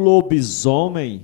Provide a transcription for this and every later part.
Lobisomem,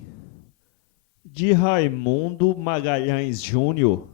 de Raimundo Magalhães Júnior.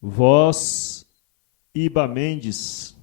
Voz Iba Mendes.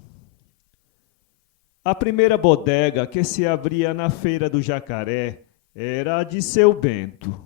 A primeira bodega que se abria na Feira do Jacaré era a de Seu Bento.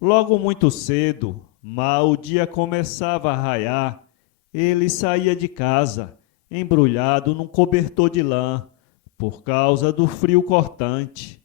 Logo muito cedo, mal o dia começava a raiar, ele saía de casa, embrulhado num cobertor de lã, por causa do frio cortante.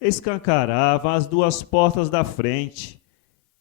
Escancarava as duas portas da frente,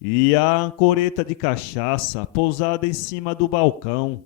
e a ancoreta de cachaça pousada em cima do balcão.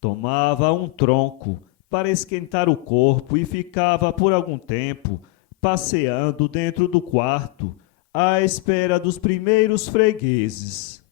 Tomava um tronco para esquentar o corpo e ficava por algum tempo passeando dentro do quarto à espera dos primeiros fregueses.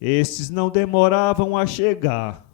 Estes não demoravam a chegar.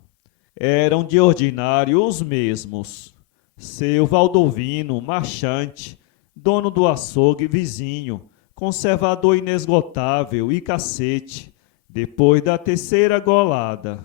Eram de ordinário os mesmos. Seu Valdovino, marchante, dono do açougue vizinho, conservador inesgotável e cacete, depois da terceira golada.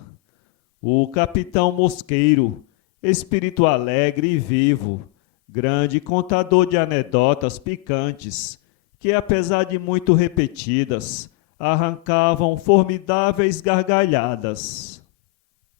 O capitão Mosqueiro, espírito alegre e vivo, grande contador de anedotas picantes, que, apesar de muito repetidas, arrancavam formidáveis gargalhadas.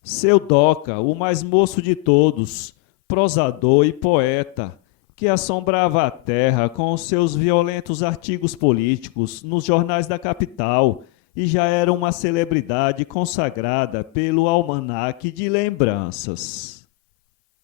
Seu Doca, o mais moço de todos, prosador e poeta, que assombrava a terra com os seus violentos artigos políticos nos jornais da capital e já era uma celebridade consagrada pelo almanaque de lembranças.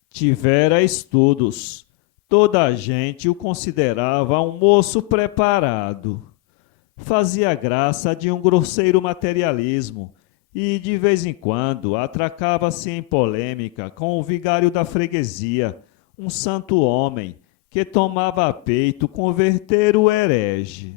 Tivera estudos. Toda a gente o considerava um moço preparado. Fazia graça de um grosseiro materialismo e, de vez em quando, atracava-se em polêmica com o vigário da freguesia, um santo homem que tomava a peito converter o herege.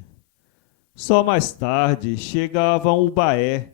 Só mais tarde chegavam o Baé,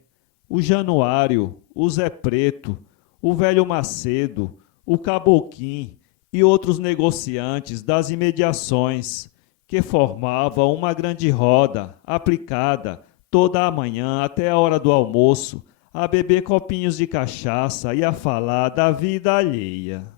o Januário, o Zé Preto, o velho Macedo, o Caboquim e outros negociantes das imediações, que formavam uma grande roda, aplicada, toda a manhã até a hora do almoço, a beber copinhos de cachaça e a falar da vida alheia.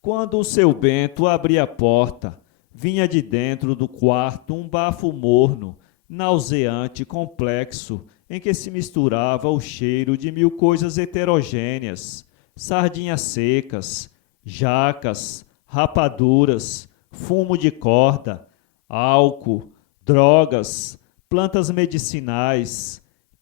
Quando o Seu Bento abria a porta, vinha de dentro do quarto um bafo morno, nauseante, complexo, em que se misturava o cheiro de mil coisas heterogêneas, sardinhas secas, jacas, rapaduras, fumo de corda, álcool, drogas, plantas medicinais,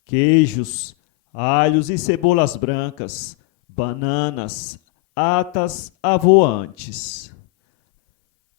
queijos, alhos e cebolas brancas, bananas, atas avoantes.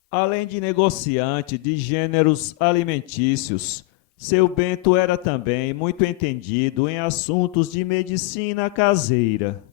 Além de negociante de gêneros alimentícios, Seu Bento era também muito entendido em assuntos de medicina caseira.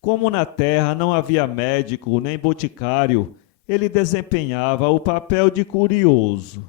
Como na terra não havia médico nem boticário, ele desempenhava o papel de curioso.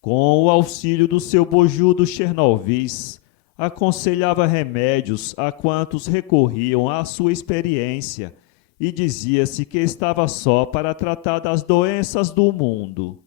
Com o auxílio do seu bojudo Chernovis, aconselhava remédios a quantos recorriam à sua experiência e dizia-se que estava só para tratar das doenças do mundo.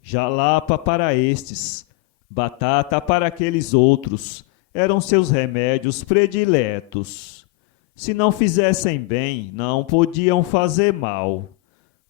Jalapa para estes, batata para aqueles outros, eram seus remédios prediletos. Se não fizessem bem, não podiam fazer mal.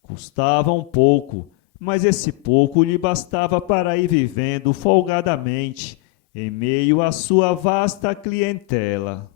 Custavam pouco, mas esse pouco lhe bastava para ir vivendo folgadamente em meio à sua vasta clientela.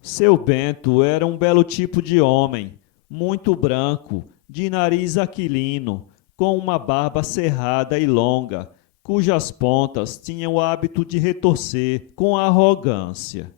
Seu Bento era um belo tipo de homem, muito branco, de nariz aquilino, com uma barba cerrada e longa, cujas pontas tinham o hábito de retorcer com arrogância.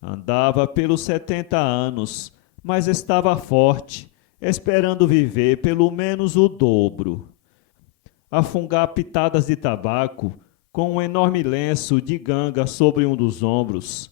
Andava pelos 70 anos, mas estava forte, esperando viver pelo menos o dobro. A fungar pitadas de tabaco, com um enorme lenço de ganga sobre um dos ombros,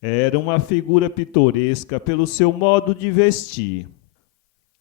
era uma figura pitoresca pelo seu modo de vestir.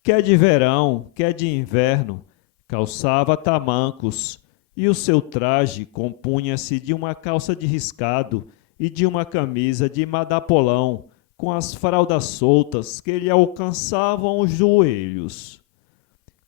Quer de verão, quer de inverno, calçava tamancos, e o seu traje compunha-se de uma calça de riscado e de uma camisa de madapolão, com as fraldas soltas que lhe alcançavam os joelhos.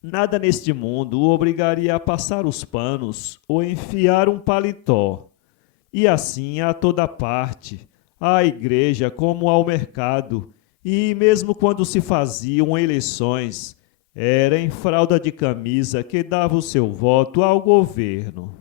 Nada neste mundo o obrigaria a passar os panos ou enfiar um paletó. E assim a toda parte, à igreja como ao mercado, e mesmo quando se faziam eleições, Era em fralda de camisa que dava o seu voto ao governo.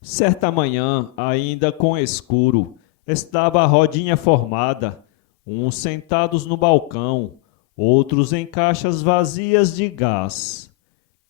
Certa manhã, ainda com escuro, estava a rodinha formada, uns sentados no balcão, outros em caixas vazias de gás.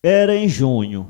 Era em junho.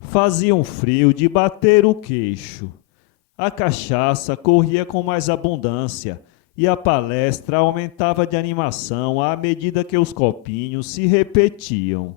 Fazia um frio de bater o queixo. A cachaça corria com mais abundância e a palestra aumentava de animação à medida que os copinhos se repetiam.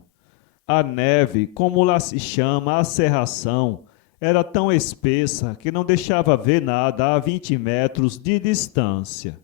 A neve, como lá se chama a cerração, era tão espessa que não deixava ver nada a 20 metros de distância.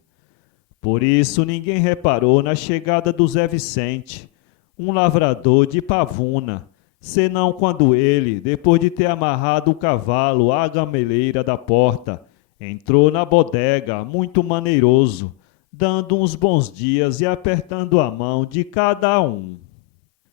Por isso ninguém reparou na chegada do Zé Vicente, um lavrador de Pavuna, senão quando ele, depois de ter amarrado o cavalo à gameleira da porta, entrou na bodega muito maneiroso, dando uns bons dias e apertando a mão de cada um.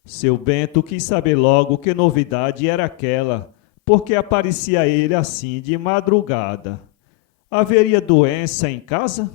Seu Bento quis saber logo que novidade era aquela, porque aparecia ele assim de madrugada. Haveria doença em casa?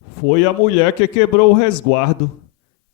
Foi a mulher que quebrou o resguardo,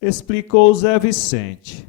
explicou Zé Vicente.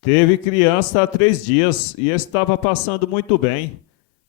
Teve criança há 3 dias e estava passando muito bem,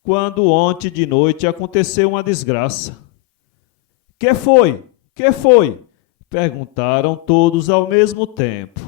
quando ontem de noite aconteceu uma desgraça. Que foi? Que foi? Perguntaram todos ao mesmo tempo.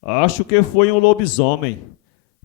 Acho que foi um lobisomem.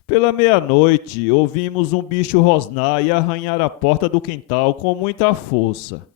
Pela meia-noite, ouvimos um bicho rosnar e arranhar a porta do quintal com muita força.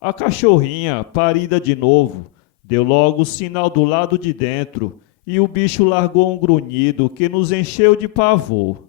A cachorrinha, parida de novo, deu logo o sinal do lado de dentro e o bicho largou um grunhido que nos encheu de pavor.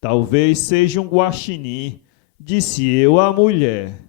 Talvez seja um guaxinim, disse eu à mulher.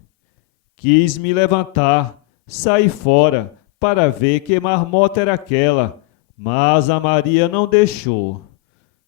Quis me levantar, saí fora para ver que marmota era aquela, mas a Maria não deixou.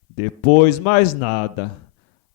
Depois mais nada.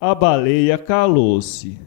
A baleia calou-se.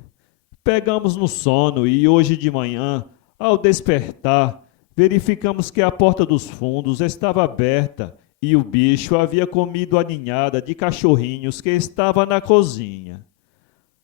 Pegamos no sono e hoje de manhã, ao despertar, verificamos que a porta dos fundos estava aberta e o bicho havia comido a ninhada de cachorrinhos que estava na cozinha.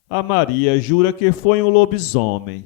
A Maria jura que foi um lobisomem.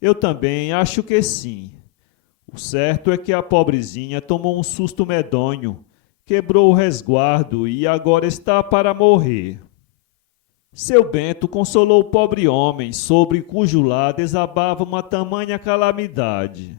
Eu também acho que sim. O certo é que a pobrezinha tomou um susto medonho, quebrou o resguardo e agora está para morrer. Seu Bento consolou o pobre homem, sobre cujo lar desabava uma tamanha calamidade.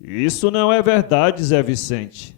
Isso não é verdade, Zé Vicente.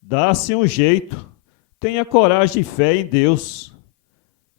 Dá-se um jeito. Tenha coragem e fé em Deus.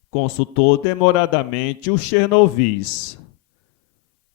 Consultou demoradamente o Chernovis.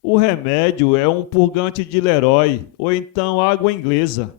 O remédio é um purgante de Leroy, ou então água inglesa.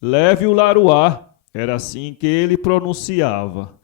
Leve o Laruá, era assim que ele pronunciava.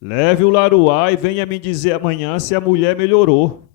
Leve o Laruá e venha me dizer amanhã se a mulher melhorou.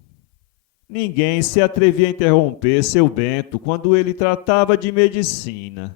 Ninguém se atrevia a interromper seu Bento quando ele tratava de medicina.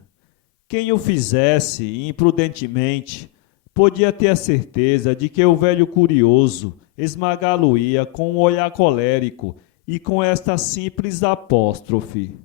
Quem o fizesse imprudentemente podia ter a certeza de que o velho curioso esmagá-lo-ia com um olhar colérico e com esta simples apóstrofe.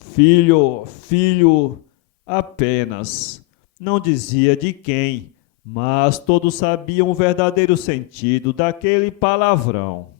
Filho, filho, apenas. Não dizia de quem, mas todos sabiam o verdadeiro sentido daquele palavrão.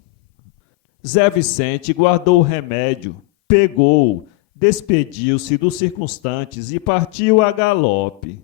Zé Vicente guardou o remédio, pegou-o, despediu-se dos circunstantes e partiu a galope.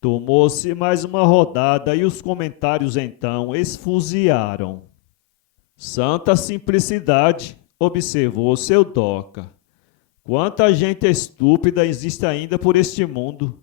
Tomou-se mais uma rodada e os comentários então esfuziaram. Santa simplicidade, observou seu Doca. Quanta gente estúpida existe ainda por este mundo.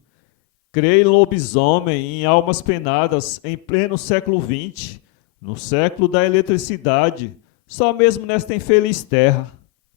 Crê em lobisomem, em almas penadas, em pleno século XX, no século da eletricidade, só mesmo nesta infeliz terra.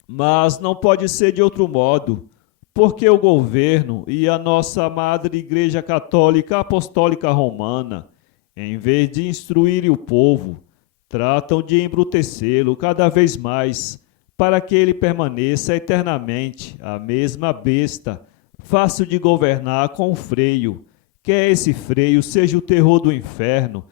Mas não pode ser de outro modo, porque o governo e a nossa amada Igreja Católica Apostólica Romana, em vez de instruírem o povo, tratam de embrutecê-lo cada vez mais, para que ele permaneça eternamente a mesma besta, fácil de governar com freio, quer esse freio seja o terror do inferno,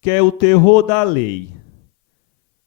quer o terror da lei.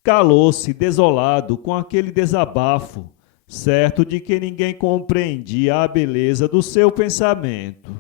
Calou-se desolado com aquele desabafo, certo de que ninguém compreendia a beleza do seu pensamento.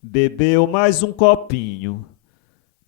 Bebeu mais um copinho.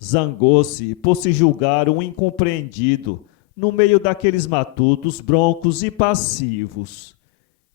Zangou-se por se julgar um incompreendido no meio daqueles matutos broncos e passivos.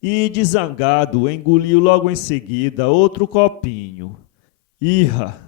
e, desangado, engoliu logo em seguida outro copinho. Irra!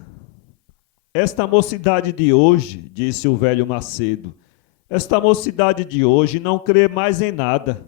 Esta mocidade de hoje, disse o velho Macedo, esta mocidade de hoje não crê mais em nada.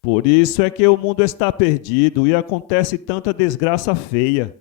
Por isso é que o mundo está perdido e acontece tanta desgraça feia.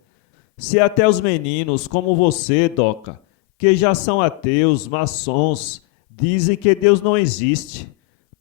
Se até os meninos como você, Doca, que já são ateus, maçons, dizem que Deus não existe,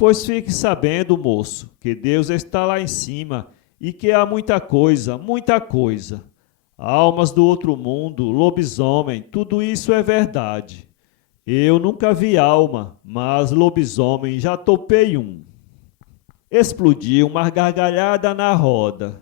pois fique sabendo, moço, que Deus está lá em cima e que há muita coisa, muita coisa. Almas do outro mundo, lobisomem, tudo isso é verdade. Eu nunca vi alma, mas lobisomem já topei um. Explodiu uma gargalhada na roda.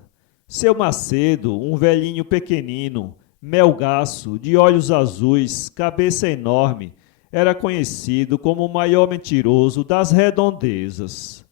Seu Macedo, um velhinho pequenino, melgaço, de olhos azuis, cabeça enorme, era conhecido como o maior mentiroso das redondezas.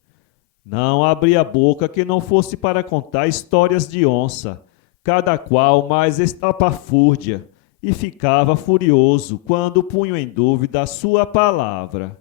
Não abria a boca que não fosse para contar histórias de onça, cada qual mais estapafúrdia, e ficava furioso quando punham em dúvida a sua palavra.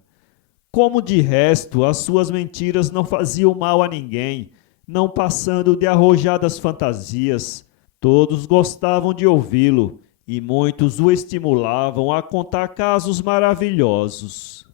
Como de resto as suas mentiras não faziam mal a ninguém, não passando de arrojadas fantasias, todos gostavam de ouvi-lo e muitos o estimulavam a contar casos maravilhosos.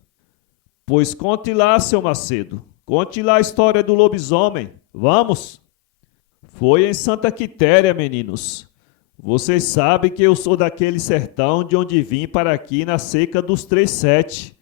Pois conte lá, seu Macedo, conte lá a história do lobisomem, vamos! Foi em Santa Quitéria, meninos. Vocês sabem que eu sou daquele sertão de onde vim para aqui na seca dos 37.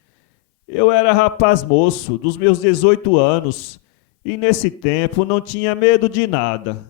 Eu era rapaz moço, dos meus 18 anos, e nesse tempo não tinha medo de nada.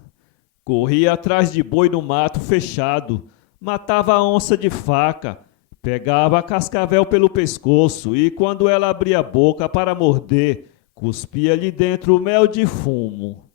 Corria atrás de boi no mato fechado, matava a onça de faca, pegava a cascavel pelo pescoço e, quando ela abria a boca para morder, cuspia-lhe dentro mel de fumo.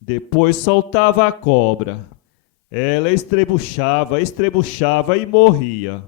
Depois soltava a cobra. Ela estrebuchava, estrebuchava e morria.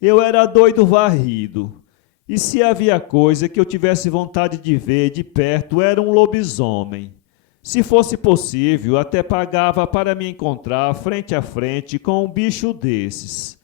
Eu era doido varrido. E se havia coisa que eu tivesse vontade de ver de perto era um lobisomem. Se fosse possível, até pagava para me encontrar frente a frente com um bicho desses.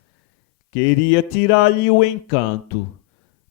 Queria tirar-lhe o encanto.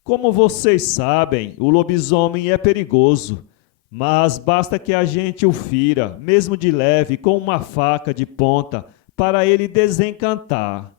Como vocês sabem, o lobisomem é perigoso, mas basta que a gente o fira, mesmo de leve, com uma faca de ponta, para ele desencantar.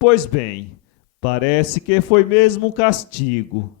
Pois bem, parece que foi mesmo um castigo.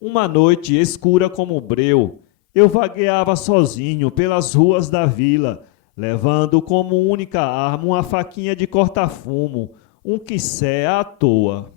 Uma noite escura como breu, eu vagueava sozinho pelas ruas da vila, levando como única arma uma faquinha de corta-fumo, um quissé à toa.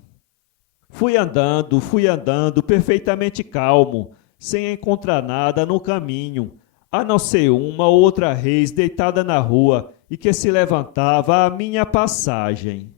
Fui andando, perfeitamente calmo, sem encontrar nada no caminho, a não ser uma ou outra reis deitada na rua e que se levantava à minha passagem.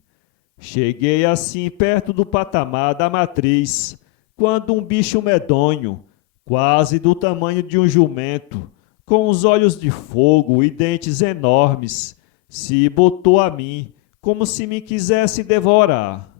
Cheguei assim perto do patamar da matriz, quando um bicho medonho, quase do tamanho de um jumento, com os olhos de fogo e dentes enormes, se botou a mim, como se me quisesse devorar.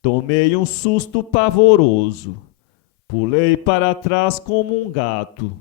Tomei um susto pavoroso. Pulei para trás como um gato.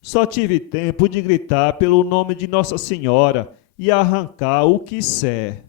Só tive tempo de gritar pelo nome de Nossa Senhora e arrancar o quissé.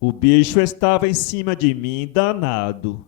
O bicho estava em cima de mim, danado.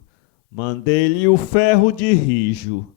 Mandei-lhe o ferro de rijo.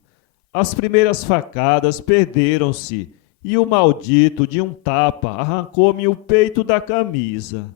As primeiras facadas perderam-se e o maldito de um tapa arrancou-me o peito da camisa.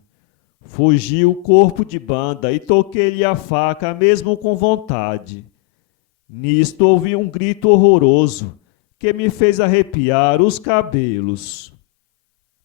Fugi o corpo de banda e toquei-lhe a faca mesmo com vontade. Nisto ouvi um grito horroroso que me fez arrepiar os cabelos.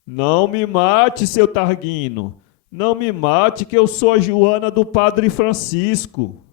Não me mate, seu Targuino! Não me mate, que eu sou a Joana do Padre Francisco.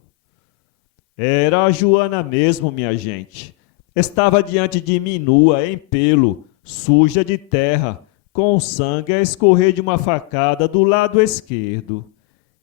Era a Joana mesmo, minha gente. Estava diante de mim nua, em pelo, suja de terra, com o sangue a escorrer de uma facada do lado esquerdo.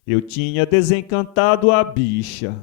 Eu tinha desencantado a bicha.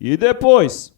E depois?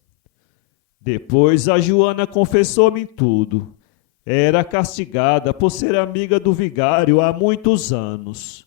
Depois a Joana confessou-me tudo. Era castigada por ser amiga do vigário há muitos anos.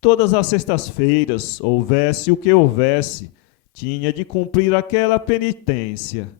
Todas as sextas-feiras, houvesse o que houvesse, tinha de cumprir aquela penitência.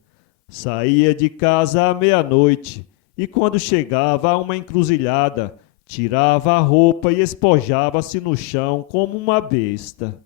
Saía de casa à meia-noite e, quando chegava a uma encruzilhada, tirava a roupa e espojava-se no chão como uma besta.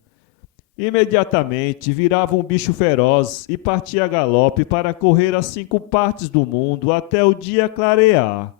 Imediatamente virava um bicho feroz e partia a galope para correr as 5 partes do mundo até o dia clarear.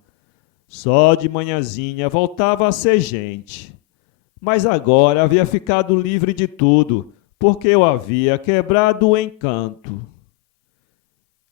Só de manhãzinha voltava a ser gente. Mas agora havia ficado livre de tudo, porque eu havia quebrado o encanto.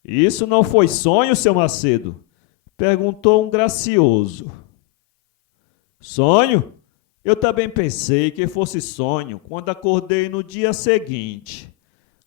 Isso não foi sonho, seu Macedo? Perguntou um gracioso. Sonho? Eu também pensei que fosse sonho quando acordei no dia seguinte,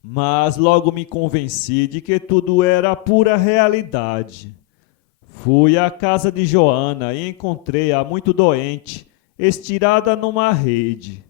mas logo me convenci de que tudo era pura realidade. Fui à casa de Joana e encontrei-a muito doente, estirada numa rede.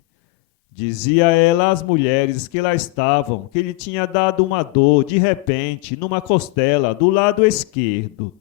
Dizia ela às mulheres que lá estavam que lhe tinha dado uma dor de repente numa costela do lado esquerdo.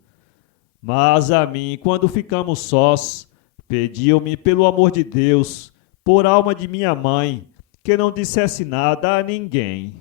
Mas a mim, quando ficamos sós, pediu-me pelo amor de Deus, por alma de minha mãe, que não dissesse nada a ninguém.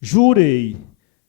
Jurei.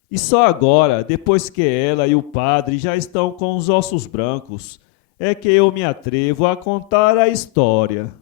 E só agora, depois que ela e o padre já estão com os ossos brancos, é que eu me atrevo a contar a história.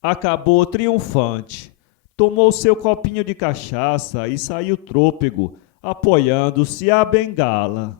Acabou triunfante. Tomou seu copinho de cachaça e saiu trôpego, apoiando-se à bengala.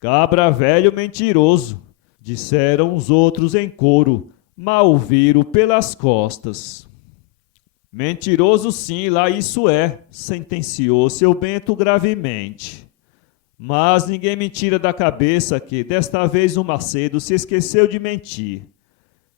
Cabra velho mentiroso, disseram os outros em coro, mal viram pelas costas. Mentiroso sim, lá isso é, sentenciou seu Bento gravemente. Mas ninguém me tira da cabeça que, desta vez, o Macedo se esqueceu de mentir.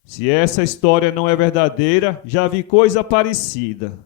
Se essa história não é verdadeira, já vi coisa parecida.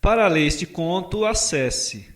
Para ler este conto, acesse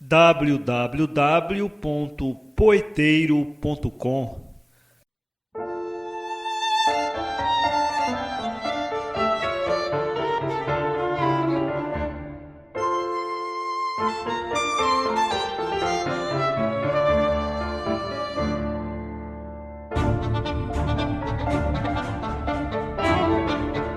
www.poeteiro.com